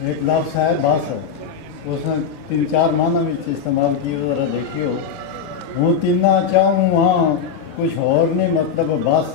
एक लफ्ज़ है बस, उसने 3-4 माना में इस्तेमाल किए, ज़रा देखियो। हूँ तिना चाहूँ हाँ कुछ और नहीं मतलब बस,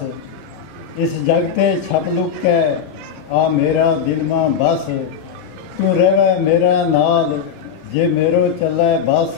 इस जगते छप लुक के आ मेरा दिल मां बस, तू रहे मेरा नाल जे मेरो चले बस,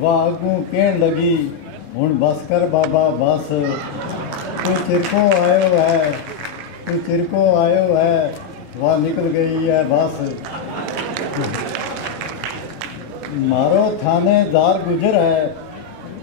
वाह अगू कहन लगी हूँ बस कर बाबा बस, तू चिरको आयो है, तू चिरको आयो है, वाह निकल गई है बस। मारो थानेदार गुजर है,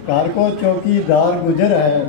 घर को चौकीदार गुजर है,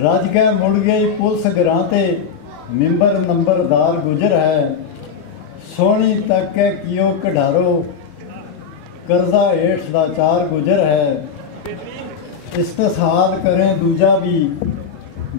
रज गए मुड़ गई पुलिस गरांते, मिंबर नंबरदार गुजर है, सोनी तक के कियो कढ़ारो, कर्जा हेठ लाचार गुजर है, इस्तेसाल करें दूजा भी,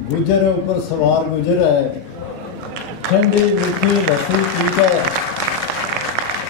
गुजर ऊपर सवार गुजर है, ठंडी मीठी लस्सी पी गए,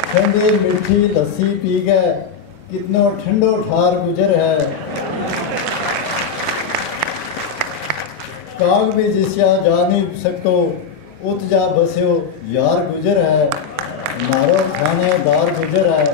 ठंडी मीठी लस्सी पी गए, कितनो ठंडो ठार गुजर है, काग भी जिसया जा नहीं सको उत जा बस्यो यार गुजर है, मारो थानेदार गुजर है,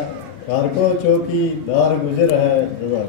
घर को चौकीदार गुजर है।